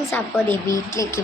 Friends, അപ്പോൾ വീട്ടിലേക്ക്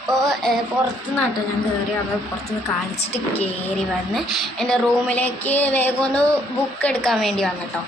ഇപ്പോൾ പുറത്തു നിന്നാട്ടോ ഞാൻ കയറി വന്ന് പുറത്തുനിന്ന് കാണിച്ചിട്ട് കയറി വന്ന് എൻ്റെ റൂമിലേക്ക് വേഗം ഒന്ന് ബുക്ക് എടുക്കാൻ വേണ്ടി വന്നിട്ടോ.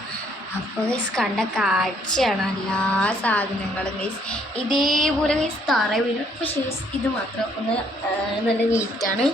അപ്പോൾ ഗൈസ് കണ്ട കാഴ്ചയാണ് എല്ലാ സാധനങ്ങളും ഗൈസ് ഇതേപോലെ ഗൈസ് തറ വീഴും. പക്ഷേ ഇത് മാത്രം ഒന്ന് നല്ല നീറ്റാണ്.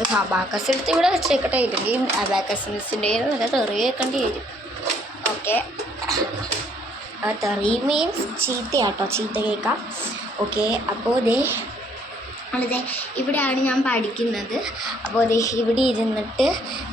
ഒരു അബാക്കസ് എടുത്ത് ഇവിടെ വെച്ചേക്കട്ടെ, ഇല്ലെങ്കിൽ അബാക്കസിൻ്റെ നല്ല തെറി കേൾക്കേണ്ടി വരും. ഓക്കെ, തെറി മീൻസ് ചീത്തയാട്ടോ, ചീത്ത കേൾക്കാം. ഓക്കെ, അപ്പോൾ ഇവിടെയാണ് ഞാൻ പഠിക്കുന്നത്. അപ്പോൾ ഇവിടെ ഇരുന്നിട്ട്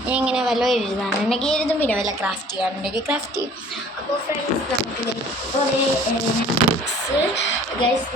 ഞാൻ ഇങ്ങനെ വല്ലതും എഴുതാനുണ്ടെങ്കിൽ എഴുതും, പിന്നെ വല്ല ക്രാഫ്റ്റ് ചെയ്യാനുണ്ടെങ്കിൽ ക്രാഫ്റ്റ് ചെയ്യും. അപ്പോൾ ഫ്രണ്ട്സ് നമുക്ക്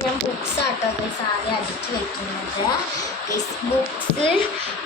ഞാൻ ബുക്സ് ആട്ടോ ഗൈസ് ആദ്യം അടുക്കി വയ്ക്കുന്നത്. ബുക്സ്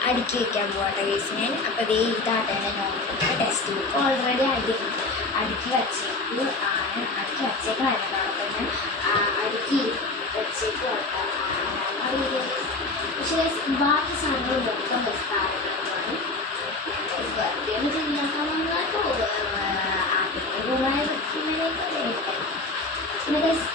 അടുക്കി വയ്ക്കാൻ പോകട്ടെ ഗൈസ് ഞാൻ. അപ്പോൾ ഇതാട്ടെ എൻ്റെ നോട്ട് ടെക്സ്റ്റ് ബുക്ക് ഓൾറെഡി അടുക്കി വച്ചേക്കും അടുക്കി വച്ചേക്കാണ്. അപ്പോൾ ഞാൻ അടുക്കി വെച്ചേക്ക് വെക്കാം. പക്ഷേ ബാക്കി സാധനങ്ങൾ മൊത്തം ബസ്താരങ്ങളാണ്.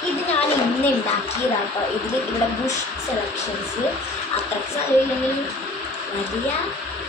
ഇത് ഞാൻ ഇന്ന് ഉണ്ടാക്കിയതാട്ടോ. ഇവിടെ ബുഷ് സെലക്ഷൻസ് അത്രയ്ക്ക് സ്ഥലമില്ലെങ്കിലും വലിയ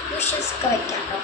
ബുഷസ് ഒക്കെ വയ്ക്കാം കേട്ടോ.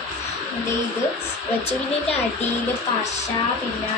ഇത് വെച്ചു. പിന്നെ ഇതിൻ്റെ അടിയിൽ പശ, പിന്നെ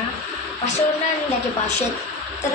പശ കൊണ്ടാണ് ഉണ്ടാക്കിയത്. പശ എത്ര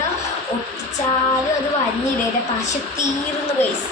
ഒട്ടിച്ചാലും അത് വന്നിടേണ്ട. പശ തീർന്നു ഗൈസ്.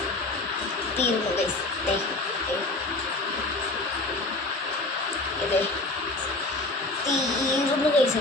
തീർന്നു ഗൈസ്,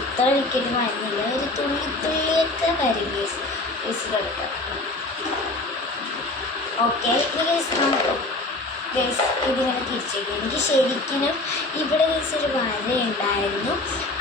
എത്ര ഒരിക്കലും വരുന്നില്ല. ഒരു തുള്ളിയൊക്കെ വരും ഗൈസ് കിടക്കാം. ഓക്കെ ഗൈസ്, ഇതിങ്ങനെ തിരിച്ചേക്കും. എനിക്ക് ശരിക്കും ഇവിടെ ഗൈസ് ഒരു വര ഉണ്ടായിരുന്നു.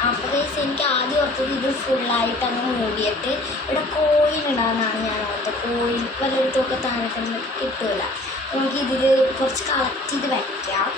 അപ്പോൾ ഗൈസ് എനിക്ക് ആദ്യം ഓർത്തത് ഇത് ഫുള്ളായിട്ട് അങ്ങ് മൂടിയിട്ട് ഇവിടെ കോയിൻ ഉണ്ടാകുന്നതാണ് ഞാൻ ഓർത്തത്. കോയിൻ വല്ലയിടത്തുമൊക്കെ താഴെത്തന്നൊക്കെ കിട്ടില്ല, നമുക്കിതിൽ കുറച്ച് കളക്ട് ചെയ്ത് വയ്ക്കാം.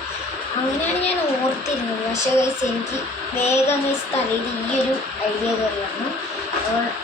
അങ്ങനെയാണ് ഞാൻ ഓർത്തിരുന്നത്. പക്ഷേ ഗൈസ് എനിക്ക് വേഗം ഗൈസ് തലയിൽ ഈ ഒരു ഐഡിയ കയറി വന്നു.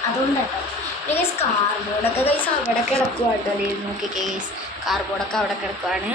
അതുകൊണ്ടാട്ടോ. പിന്നെ ഗൈസ് കാർഡ്ബോർഡൊക്കെ ഗൈസ് അവിടെ കിടക്കുവാട്ടോ. നോക്കിക്കേ ഗൈസ്, കാർഡ്ബോർഡൊക്കെ അവിടെ കിടക്കുവാണ്.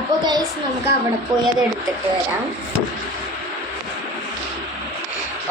അപ്പോൾ ഗൈസ് നമുക്ക് അവിടെ പോയി അത് എടുത്തിട്ട് വരാം.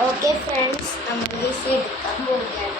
ഓക്കെ ഫ്രണ്ട്സ്, നമ്മൾ ഗൈസ് എടുക്കാൻ പോവുകയാണ്.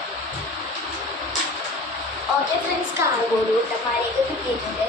ഓക്കെ ഫ്രണ്ട്സ്, കാർഡ്ബോർഡ് കുട്ടന്മാരെയൊക്കെ കിട്ടിയിട്ടുണ്ട്.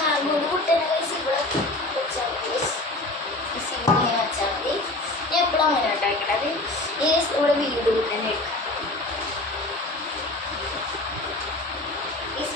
കാർഡ്ബോർഡ് കുട്ടനെ ഗൈസ് ഇവിടെ വെച്ചാൽ മതി, ഇങ്ങനെ വെച്ചാൽ മതി. ഞാൻ എപ്പോഴും അങ്ങനെ ഉണ്ടാക്കണത്. ഈ ഇവിടെ വീട് കുട്ടനെ എടുക്കാം.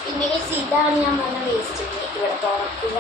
പിന്നെ ഗൈസ് ഇതാണ് ഞാൻ പറഞ്ഞ വേസ്റ്റ്. ഇവിടെ തുറക്കുക,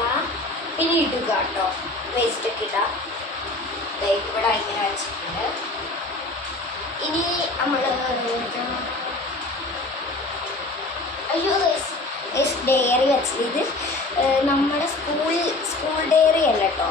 പിന്നെ ഇടുക കേട്ടോ. വേസ്റ്റൊക്കെ ഇടാം. ഇവിടെ ഇങ്ങനെ വെച്ചിട്ടുണ്ട്. ഇനി നമ്മൾ ഡയറി വെച്ചത് ഇത് നമ്മുടെ സ്കൂൾ ഡയറി അല്ല കേട്ടോ.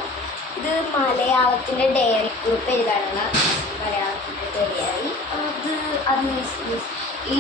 ഇത് മലയാളത്തിൻ്റെ ഡയറി കുറിപ്പ് എഴുതാനുള്ള മലയാളത്തിൻ്റെ ഡയറി. അത് ഈ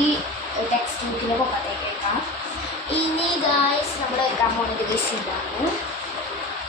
ടെക്സ്റ്റ് ബുക്കിൻ്റെ മുഖത്തേക്ക് വെക്കാം. ഇനി ഗായ്സ് നമ്മൾ വെക്കാൻ പോകുന്നത് ഗൈസ് ഇതാണ്.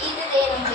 ഇത് നമ്മൾ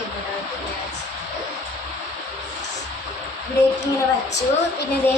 ഇവിടേക്ക് ഇങ്ങനെ വച്ചു. പിന്നെ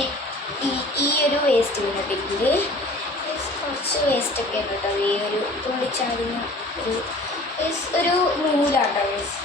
ഈ ഒരു വേസ്റ്റ് പിന്നെ പിന്നിൽ കുറച്ച് വേസ്റ്റൊക്കെ ഉണ്ട് കേട്ടോ. ഈ ഒരു തുള്ളിച്ചാടുന്ന ഒരു നൂലാട്ടോ ഗൈസ്.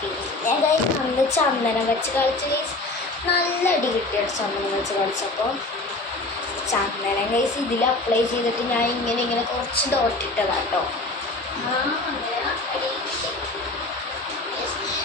പിന്നെ ഗൈസ് നമ്മൾ ചന്ദനം വെച്ച് കളിച്ച് ഗൈസ് നല്ല അടി കിട്ടിയാണ് ചന്ദനം വെച്ച് കളിച്ചപ്പോൾ. ചന്ദനം ഗൈസ് ഇതിൽ അപ്ലൈ ചെയ്തിട്ട് ഞാൻ ഇങ്ങനെ കുറച്ച് ഡോട്ടിട്ടതാട്ടോ.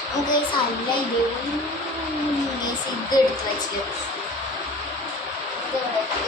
നമുക്ക് ഗൈസ് അല്ല ഇത് ഗൈസ് ഇത് എടുത്ത് വെച്ചിട്ട്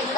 ഇത്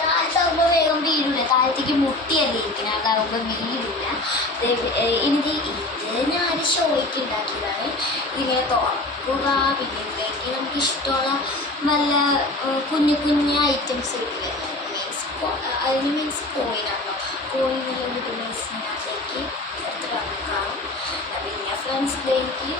താഴത്താകുമ്പോൾ വേഗം വീഴില്ല. താഴത്തേക്ക് മുട്ടിയല്ലേ ഇരിക്കുന്നത്, അതാകുമ്പോൾ വീഴില്ല. ഇത് ഞാൻ ഷോയ്ക്ക് ഉണ്ടാക്കിയതാണ്. ഇതിങ്ങനെ തുറക്കുക, പിന്നെ ഇതിലേക്ക് നമുക്ക് ഇഷ്ടമുള്ള നല്ല കുഞ്ഞു ഐറ്റംസ് കിട്ടില്ല. മീൻസ് കോയിനാണോ, കോയിനുള്ള ഇതിനകത്തേക്ക് എടുത്ത് വെക്കാം. പിന്നെ ഫ്രണ്ട്സ് എനിക്ക്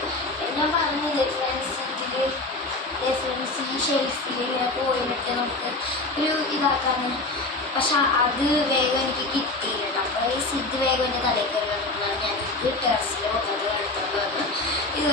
ഞാൻ പറഞ്ഞത് ഫ്രണ്ട്സ് ഫ്രണ്ട്സ് ഈ ഷെൽഫിൽ ഇങ്ങനെ കോയിനിട്ട് നമുക്ക് ഒരു ഇതാക്കാൻ. പക്ഷെ അത് വേഗം എനിക്ക് കിട്ടിയില്ല കേട്ടോ. അപ്പോൾ ഇത് വേഗം എൻ്റെ തലയിൽ കയറി വന്നപ്പോഴാണ് ഞാൻ ഇത് ടെറസിൽ വന്നത് എടുത്തുകൊണ്ട് വന്ന്. ഇത്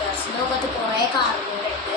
ടെറസിൻ്റെ മുഖത്ത് കുറേ കാർബോർഡ് ഉണ്ട്.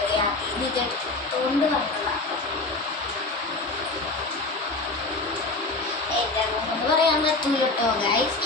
അതിന് ഇത് എടുത്തുകൊണ്ട് വന്നതാണ്. എൻ്റെ മുഖമെന്ന് പറയാൻ പറ്റൂല കേട്ടോ ഗൈസ്.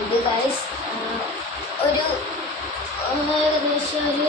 ഇത് ഗൈസ് ഒരു ഏകദേശം ഒരു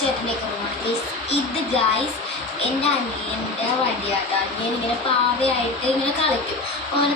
ചേട്ടൻ്റെയൊക്കെ റൂമാണ് ഗൈസ്. ഇത് ഗൈസ് എൻ്റെ അനിയൻ്റെ വടിയാട്ടോ. അനിയൻ ഇങ്ങനെ പാവയായിട്ട് ഇങ്ങനെ കളിക്കും. അവനെ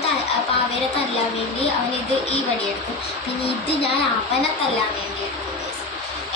പാവയെ തല്ലാൻ വേണ്ടി അവനിത് ഈ വടിയെടുക്കും. പിന്നെ ഇത് ഞാൻ അവനെ തല്ലാൻ വേണ്ടി എടുക്കും ഗൈസ്.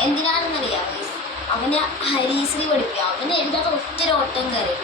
എന്തിനാണെന്നറിയാം ഗൈസ്, അവനെ ഹരീശ്രീ പഠിപ്പിക്കുക. അവന് എൻ്റെ ഒറ്റൊരു ഓട്ടം കയറി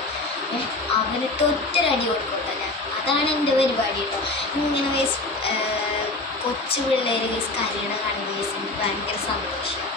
അവനിട്ട് ഒറ്റൊരടി കൊടുക്കട്ടെ ഞാൻ. അതാണ് എൻ്റെ പരിപാടി കേട്ടോ. ഇങ്ങനെ ഗൈസ് കൊച്ചു പിള്ളേർ ഗൈസ് കരയണ കാണുന്ന ഗൈസ് എനിക്ക് ഭയങ്കര സന്തോഷമാണ്.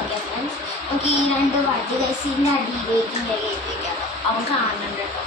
ഓക്കെ ഫ്രണ്ട്സ്, നമുക്ക് ഈ 2 വടി ഗൈസ് ഇതിൻ്റെ അടിയിലേക്ക് ഇങ്ങനെ കയറ്റിക്കാം. അവൻ കാണുന്നുണ്ട് കേട്ടോ.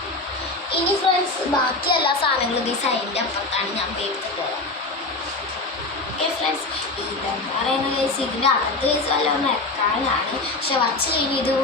ഇനി ഫ്രണ്ട്സ് ബാക്കി എല്ലാ സാധനങ്ങളും ഗൈസ് അതിൻ്റെ അപ്പുറത്താണ് ഞാൻ എടുത്തിട്ട് വരാം. ഓക്കെ ഫ്രണ്ട്സ്, ഇതെന്താ പറയുന്ന ഗൈസ് ഇതിൻ്റെ അകത്ത് ഗൈസ് വല്ലതും വെക്കാനാണ്. പക്ഷെ വച്ച് കഴിഞ്ഞ് ഇത്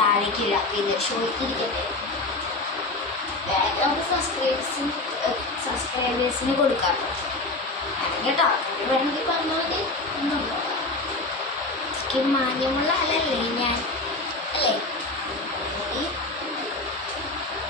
താഴേക്ക് ഇടാം. ഇത് ഷോയ്ക്കിരിക്കട്ടെ. നമുക്ക് സബ്സ്ക്രൈബേഴ്സിന് കൊടുക്കാം കേട്ടോ. വേണമെങ്കിൽ പറഞ്ഞോണ്ട് ഒന്നുണ്ടോ മാന്യമുള്ള ആളല്ലേ ഞാൻ അല്ലേ.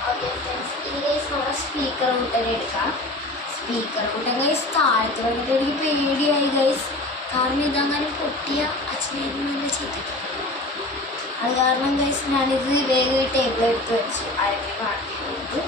ഓക്കെ ഫ്രണ്ട്സ്, ഇനി ഗൈസ് നമ്മുടെ സ്പീക്കർ കൂട്ടനെ എടുക്കാം. സ്പീക്കർ കൂട്ടൻ ഗൈസ് താഴത്ത് വന്നിട്ട് എനിക്ക് പേടിയായി ഗൈസ്. കാരണം ഇതങ്ങനെ പൊട്ടിയ അച്ഛനായിരുന്നു നല്ല ചീത്ത. അത് കാരണം ഗൈസ് ഞാനിത് വേഗം ടേബിൾ എടുത്ത് വെച്ചു. അരങ്ങി മാറ്റി കൊടുത്തു.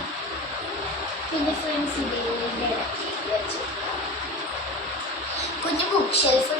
പിന്നെ ഫ്രണ്ട്സ് ഇതിൻ്റെ ഇടയ്ക്ക് വെച്ചു കുഞ്ഞ് ബുക്ക് ഷെൽഫ്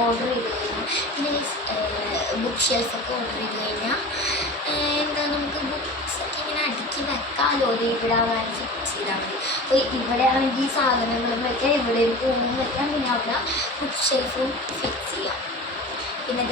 ഓർഡർ ചെയ്ത് കഴിഞ്ഞാൽ. പിന്നെ ബുക്ക് ഷെൽഫൊക്കെ ഓർഡർ ചെയ്ത് കഴിഞ്ഞാൽ എന്താ നമുക്ക് ബുക്സൊക്കെ ഇങ്ങനെ അടുക്കി വെക്കാമല്ലോ. ഒരു ഇവിടെ ഫിക്സ് ചെയ്താൽ മതി. അപ്പോൾ ഇവിടെ ആണെങ്കിൽ സാധനങ്ങളും വയ്ക്കാം, ഇവിടെ ഒരു പൂവും വയ്ക്കാം. പിന്നെ അവിടെ ബുക്ക് ഷെൽഫും ഫിക്സ് ചെയ്യാം. പിന്നെ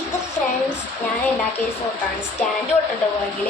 ഇത് ഫ്രണ്ട്സ് ഞാൻ ഉണ്ടാക്കിയ ഫോട്ടോ ആണ്. സ്റ്റാൻഡ് തൊട്ടിട്ട് പോയെങ്കിൽ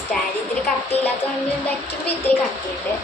സ്റ്റാൻഡ് ഇത്തിരി കട്ടിയില്ലാത്തതാണെങ്കിൽ വയ്ക്കുമ്പോൾ ഇത്തിരി കട്ടിയുണ്ട്.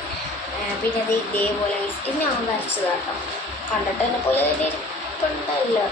പിന്നെ അത് ഇതേപോലെ ഇത് ഞാൻ വരച്ചതാട്ടോ. കണ്ടിട്ട് എന്നെ പോലെ തന്നെ ഇരിപ്പുണ്ടല്ലോ.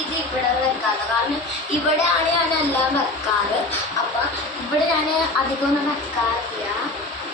ഇത് ഇവിടെ വെക്കാറ്, കാരണം ഇവിടെയാണ് ഞാൻ എല്ലാം വെക്കാറ്. അപ്പം ഇവിടെ ഞാൻ അധികമൊന്നും വെക്കാറില്ല.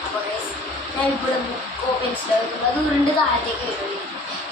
അപ്പോൾ ഞാൻ ഇവിടെ ബുക്കോ പെൻസിലോ വെക്കുമ്പോൾ അത് ഉരുണ്ട് താഴത്തേക്ക് വരും.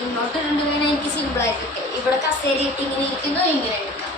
ഇങ്ങോട്ട് ഉരുണ്ട് കഴിഞ്ഞാൽ എനിക്ക് സിമ്പിളായിട്ട് കിട്ടും. ഇവിടെ കസേര ഇട്ട് ഇങ്ങനെ ഇരിക്കുന്നു, ഇങ്ങനെ എടുക്കാം.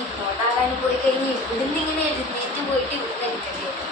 ഇങ്ങോട്ടാകാൻ പോയി കഴിഞ്ഞാൽ ഇവിടുന്ന് ഇങ്ങനെ എഴുന്നേറ്റ് പോയിട്ട് ഇവിടുന്ന് എടുക്കേണ്ടി വരും.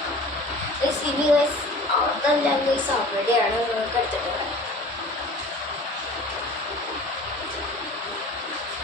ഇനി ഗൈസ് അതെല്ലാം ഗൈസ് അവിടെയാണ് നിങ്ങൾക്ക് എടുത്തിട്ടുള്ളത്.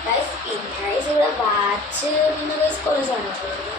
ഗൈസ് പിന്നെ ഗൈസ് ഇവിടെ വാച്ച് പിന്നെ ഗൈസ് കുറേ സാധനങ്ങളുണ്ട്.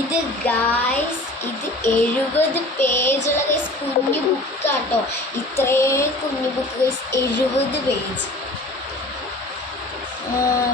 ഇത് ഗൈസ് ഇത് 70 പേജുള്ള ഗൈസ് കുഞ്ഞു ബുക്കാട്ടോ. ഇത്രയും കുഞ്ഞു ബുക്ക് ഗൈസ് 70 പേജ്.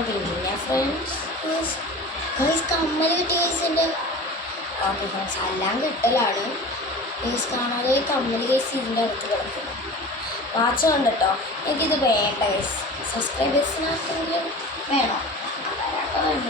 പിന്നെ ഫ്രണ്ട്സ് ഗൈസ് കമ്മൽ കിട്ടിയ ഗൈസിൻ്റെ ഓക്കെ ഫ്രണ്ട്സ് എല്ലാം കിട്ടലാണ്. ഗൈസ് കാണാതെ കമ്മൽ ഗൈസ് ഇതിൻ്റെ അടുത്ത് കിടക്കുന്നു. വാച്ച് കണ്ടിട്ടോ. എനിക്കിത് വേണ്ട ഗൈസ്. സബ്സ്ക്രൈബേഴ്സിനാർക്കെങ്കിലും വേണോ? അതാരാട്ടോ വേണ്ട.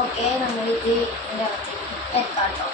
ഓക്കെ നമ്മളിത് ഇതിൻ്റെ അകത്തേക്ക് വെക്കാം കേട്ടോ.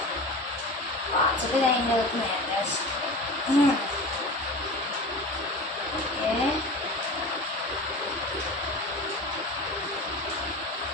വാച്ചൊക്കെ ഞാൻ ഇതിൻ്റെ അകത്ത് നേരത്തെ വെച്ചിട്ടുണ്ട്.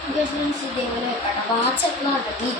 ഓക്കെ മീൻസ് ഇതേപോലെ വെക്കണം. വാച്ചൊക്കെ ഉണ്ടെങ്കിൽ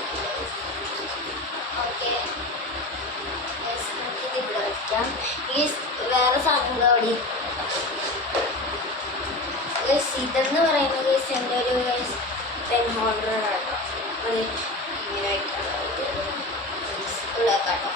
ഓക്കെ നമുക്കിത് ഇവിടെ വയ്ക്കാം. ഈ വേറെ സാധനങ്ങൾ അവിടെ ഇതെന്ന് പറയുന്നത് ഗൈസ് എൻ്റെ ഒരു പെൻ ഹോൾഡർ ആട്ടോ. അത് ഇങ്ങനെ വയ്ക്കാം. ഇവിടെ വെക്കാട്ടോ.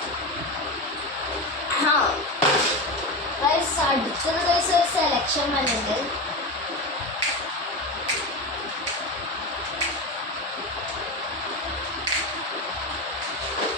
ഗൈസ് അടുത്തത് ഗൈസ് ഒരു സെലക്ഷൻ വന്നിട്ടുണ്ട്.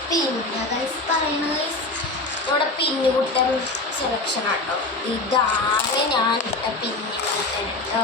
പിന്നെ ഗൈസ് പറയണ ഗൈസ് ഇവിടെ പിന്നുകുട്ടൻ സെലക്ഷൻ ആട്ടോ. ഇതാണ് ഞാൻ ഇട്ട പിന്നുകുട്ടൻ കേട്ടോ.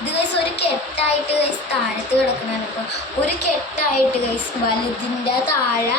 ഇത് ഗൈസ് ഒരു കെട്ടായിട്ട് ഗൈസ് താഴത്ത് കിടക്കണതാണ്. അപ്പോൾ ഒരു കെട്ടായിട്ട് ഗൈസ് വലുതിൻ്റെ താഴെ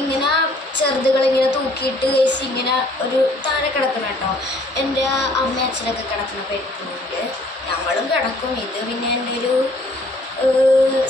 ഇങ്ങനെ ചെറുതുകളിങ്ങനെ തൂക്കിയിട്ട് ഗൈസ് ഇങ്ങനെ ഒരു താഴെ കിടക്കണം കേട്ടോ. എൻ്റെ അമ്മ അച്ഛനൊക്കെ കിടക്കുന്ന ബെഡ്റൂമിൽ ഞങ്ങളും കിടക്കും. ഇത് പിന്നെ എൻ്റെ ഒരു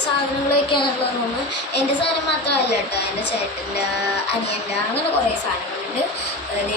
സാധനങ്ങൾ വയ്ക്കാനുള്ള റൂമ്. എൻ്റെ സാധനം മാത്രമല്ല കേട്ടോ, എൻ്റെ ചേട്ടൻ്റെ അനിയൻ്റെ അങ്ങനെ കുറേ സാധനങ്ങളുണ്ട്.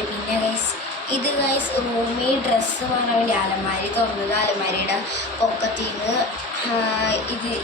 പിന്നെ ഗൈസ് ഇത് ഗൈസ് റൂമിൽ ഡ്രസ്സ് വാങ്ങാൻ വേണ്ടി അലമാരി തുറന്നത്. അലമാരിയുടെ പൊക്കത്തിൽ നിന്ന്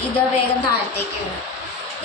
ഇത് വേഗം താഴത്തേക്ക് വീണു.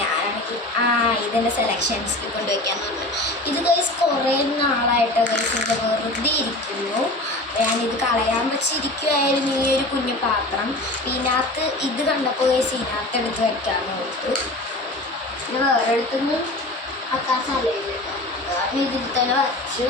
ഞാനാണെങ്കിൽ ഇതെൻ്റെ സെലക്ഷൻസിൽ കൊണ്ടുവയ്ക്കാന്ന് പറഞ്ഞു. ഇത് ഗൈസ് കുറേ നാളായിട്ട് ഗൈസ് ഇത് വെറുതെ ഇരിക്കുന്നു. ഞാനിത് കളയാൻ വെച്ചിരിക്കുമായിരുന്നു ഈ ഒരു കുഞ്ഞു പാത്രം. ഇതിനകത്ത് ഇത് കണ്ടപ്പോൾ ഗൈസ് ഇതിനകത്ത് എടുത്ത് വയ്ക്കാമെന്ന് കൊടുത്തു. പിന്നെ വേറെ എടുത്തൊന്നും വെക്കാൻ സ്ഥലമില്ല കേട്ടോ. ഇതിൽ തന്നെ വരച്ചു.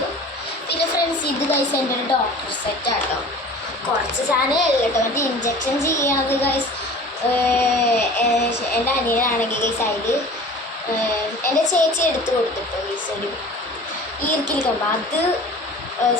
പിന്നെ ഫ്രണ്ട്സ് ഇത് ഗൈസ് എൻ്റെ ഒരു ഡോക്ടർ സെറ്റാട്ടോ. കുറച്ച് സാധനം കേട്ടോ മറ്റേ ഇഞ്ചക്ഷൻ ചെയ്യണത് ഗൈസ് എൻ്റെ അനിയനാണെങ്കിൽ ഗൈസ് അതിൽ എൻ്റെ ചേച്ചി എടുത്ത് കൊടുത്തിട്ടോ ഗൈസ് ഒരു ഈർക്കിൽ കമ്പ അത്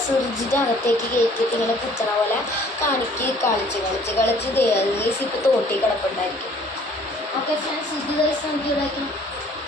സുർജിൻ്റെ അകത്തേക്ക് കയറ്റിയിട്ട് ഇങ്ങനെ കുത്തണ പോലെ കളിച്ച് ഗൈസ് ഇപ്പോൾ തോട്ടി കിടപ്പുണ്ടായിരിക്കും. ഓക്കെ ഫ്രണ്ട്സ് ഇത് ഗൈസ് നമുക്ക് ഇവിടേക്കും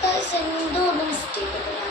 ഗൈസ് എന്തോ ഒന്ന് മിസ്റ്റേക്ക് ഇല്ല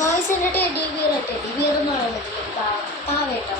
ഗൈസ്. എൻ്റെ ടെഡി ബിയർ എന്ന് പറയാൻ പറ്റില്ല പാവ കേട്ടോ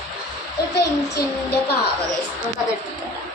ഒരു പെൻസിൻ്റെ പാവ ഗൈസ്. നമുക്കത് എടുത്തിട്ട് വരാം.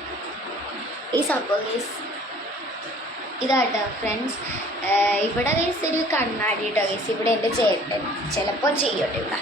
ഈ സംഭവം ഗൈസ് ഇതാട്ടോ ഫ്രണ്ട്സ്. ഇവിടെ ഗൈസ് ഒരു കണ്ണാടി കേട്ടോ ഗൈസ്. ഇവിടെ എൻ്റെ ചേട്ടൻ ചിലപ്പോൾ ചെയ്യട്ടെ ഇവിടെ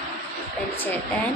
എൻ്റെ ചേട്ടൻ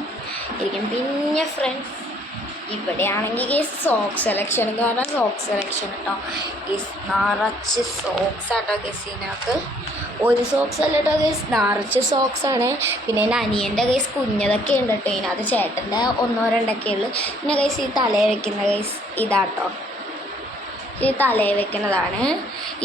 ഇരിക്കും. പിന്നെ ഫ്രണ്ട്സ് ഇവിടെയാണെങ്കിൽ ഗൈസ് സോക്സ് സെലക്ഷൻ എന്ന് പറഞ്ഞാൽ സോക്സ് സെലക്ഷൻ കേട്ടോ ഗൈസ്. നിറച്ച് സോക്സ് ആട്ടോ ഗൈസ്. ഇതിനകത്ത് ഒരു സോക്സ് അല്ല കേട്ടോ ഗൈസ്, നിറച്ച് സോക്സാണ്. പിന്നെ എൻ്റെ അനിയൻ്റെ ഗൈസ് കുഞ്ഞതൊക്കെ ഉണ്ട് കേട്ടോ ഇതിനകത്ത്. ചേട്ടൻ്റെ 1-2 ഉള്ളു. പിന്നെ ഗൈസ് ഈ തലയിൽ വെക്കുന്ന ഗൈസ് ഇതാട്ടോ, ഇത് തലയിൽ വെക്കുന്നതാണ്.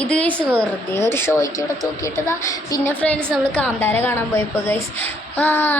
ഇത് ഗൈസ് വെറുതെ ഒരു ഷോയ്ക്ക് ഇവിടെ തൂക്കിയിട്ടതാ. പിന്നെ ഫ്രണ്ട്സ് നമ്മൾ കാന്താര കാണാൻ പോയപ്പോൾ ഗൈസ്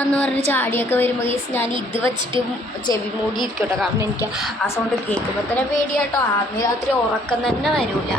എന്ന് പറഞ്ഞ് ചാടിയൊക്കെ വരുമ്പോൾ ഗൈസ് ഞാൻ ഇത് വെച്ചിട്ട് ചെവി മൂടി ഇരിക്കും കേട്ടോ. കാരണം എനിക്ക് ആ സൗണ്ട് കേൾക്കുമ്പോൾ തന്നെ പേടിയാട്ടോ. ആദ്യ രാത്രി ഉറക്കം തന്നെ വരില്ല.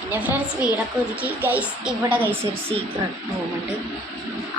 പിന്നെ ഫ്രണ്ട്സ് വീടൊക്കെ ഒതുക്കി ഗൈസ്. ഇവിടെ ഗൈസ് ഒരു സീക്രട്ട് റൂമുണ്ട്,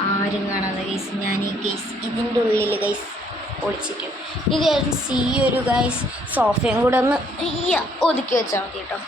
ആരും കാണാതെ ഗൈസ്. ഞാൻ ഈ ഗൈസ് ഇതിൻ്റെ ഉള്ളിൽ ഗൈസ് ഒളിച്ചിരിക്കും. ഇത് ഒരു ഗൈസ് സോഫയും കൂടെ ഒന്ന് ഒതുക്കി വെച്ചാൽ മതി കേട്ടോ.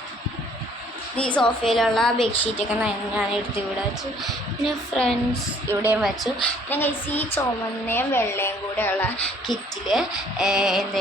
ഈ സോഫയിലുള്ള ബെഡ്ഷീറ്റൊക്കെ ഞാൻ എടുത്ത് ഇവിടെ വെച്ചു. പിന്നെ ഫ്രണ്ട്സ് ഇവിടെയും വെച്ചു. പിന്നെ ഗൈസ് ഈ ചുമന്നയും വെള്ളയും കൂടെയുള്ള കിറ്റിൽ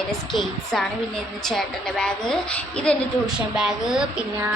എൻ്റെ സ്കെയ്റ്റ്സാണ്. പിന്നെ ഇത് ചേട്ടൻ്റെ ബാഗ്, ഇതെൻ്റെ ട്യൂഷൻ ബാഗ്. പിന്നെ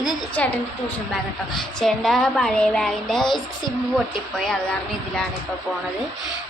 ഇത് ചേട്ടൻ്റെ ട്യൂഷൻ ബാഗ് കേട്ടോ. ചേട്ടൻ്റെ പഴയ ബാഗിൻ്റെ സിബ് പൊട്ടിപ്പോയി, അത് കാരണം ഇതിലാണ് ഇപ്പോൾ പോണത്.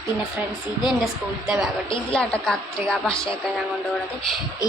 പിന്നെ ഫ്രണ്ട്സ് ഇത് എൻ്റെ സ്കൂളിലത്തെ ബാഗ് കേട്ടോ. ഇതിലാട്ടോ കത്രിക പശയൊക്കെ ഞാൻ കൊണ്ടുപോകുന്നത്.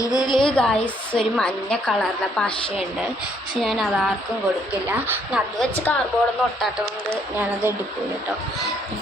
ഇതിൽ ഗൈസ് ഒരു മഞ്ഞ കളറിലെ പശയുണ്ട്, പക്ഷെ ഞാൻ അതാർക്കും കൊടുക്കില്ല. അത് വെച്ച് കാർഡ്ബോർഡൊന്നും ഒട്ടാട്ടതുകൊണ്ട് ഞാനത് എടുക്കില്ല കേട്ടോ.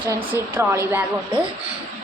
ഫ്രണ്ട്സ് ഈ ട്രോളി ബാഗുണ്ട്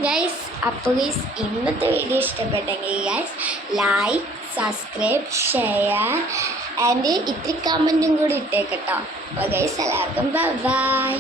ഗൈസ്. അപ്പോൾ ഗൈസ് ഇന്നത്തെ വീഡിയോ ഇഷ്ടപ്പെട്ടെങ്കിൽ guys like, subscribe, share and ഇത്തിരി കമൻറ്റും കൂടി ഇട്ടേക്കട്ടോ. അപ്പോൾ ഗൈസ് എല്ലാവർക്കും ബൈ.